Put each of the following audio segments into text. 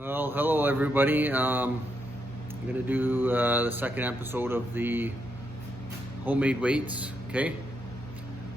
Well, hello everybody. I'm going to do the second episode of the homemade weights. Okay,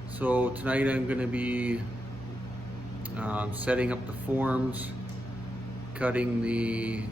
so tonight I'm going to be setting up the forms, cutting the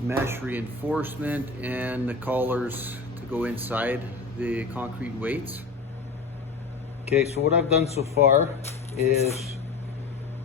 mesh reinforcement and the collars to go inside the concrete weights. Okay, so what I've done so far is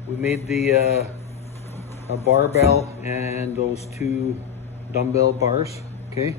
we made the a barbell and those two dumbbell bars. Okay,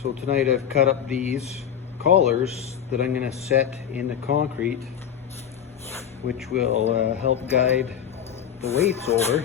so tonight I've cut up these collars that I'm going to set in the concrete, which will help guide the weights over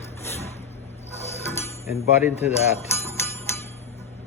and butt into that.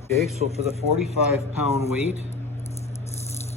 Okay, so for the 45-pound weight,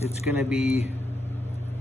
it's going to be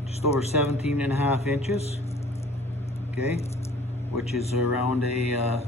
just over 17.5 inches. Okay, which is around a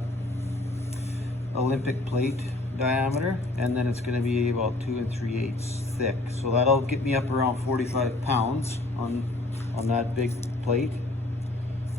Olympic plate diameter, and then it's going to be about 2 3/8 thick. So that'll get me up around 45 pounds on that big plate.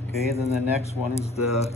Okay, and then the next one is the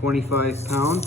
25 pound,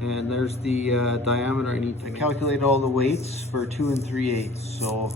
and there's the diameter I need to calculate all the weights for 2 3/8. So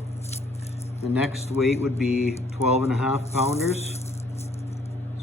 the next weight would be 12.5 pounders.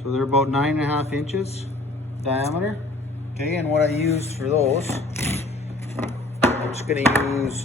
So they're about 9.5 inches diameter. Okay, and what I use for those, I'm just going to use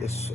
this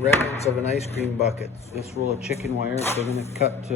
remnants of an ice cream bucket. This roll of chicken wire, so I'm going to cut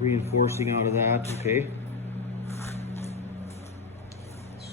reinforcing out of that. Okay.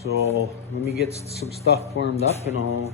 So let me get some stuff formed up and I'll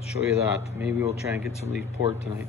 show you that. Maybe we'll try and get some of these poured tonight.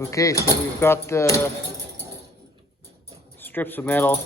Okay, so we've got the strips of metal.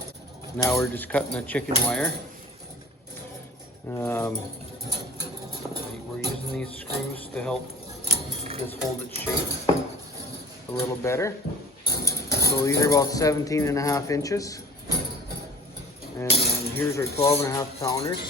Now we're just cutting the chicken wire. We're using these screws to help this hold its shape a little better. So these are about 17.5 inches. And here's our 12.5 pounders.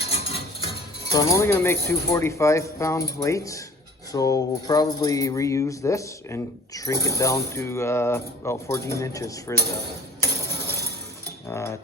So I'm only going to make two 45-pound weights. So we'll probably reuse this and shrink it down to about 14 inches for the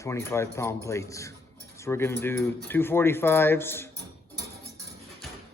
25-pound plates. So we're going to do two 45s,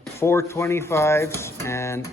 four 25s, and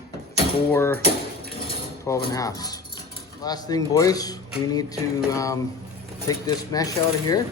four 12.5s. Last thing, boys, we need to take this mesh out of here.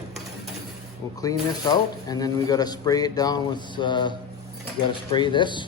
We'll clean this out, and then we got to spray it down with, we got to spray this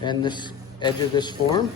and this edge of this form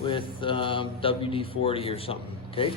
with WD-40 or something. Okay.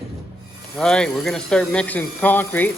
All right, we're gonna start mixing concrete.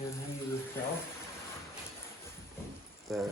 And then you just go. There.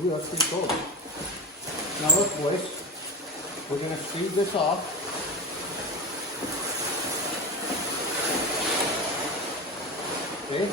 Ooh, that's pretty cool. Now look, boys, we're going to squeeze this off. Okay.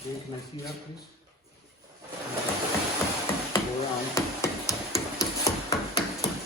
Okay, can I see that, please? Go around.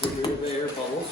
Get rid of the air bubbles.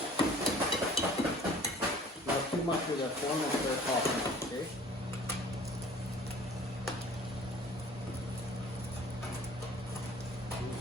Not too much of that form, I'll start popping, okay?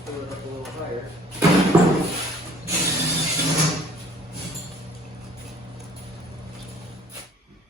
Fill it up a little higher.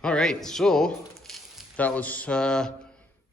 All right, so that was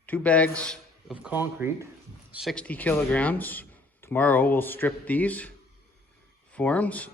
2 bags of concrete, 60 kilograms. Tomorrow we'll strip these forms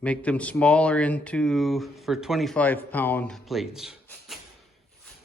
make them smaller into for 25-pound plates.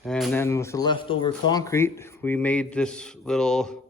And then with the leftover concrete, we made this little,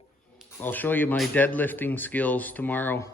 I'll show you my deadlifting skills tomorrow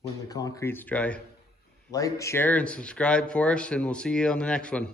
when the concrete's dry. Like, share, and subscribe for us, and we'll see you on the next one.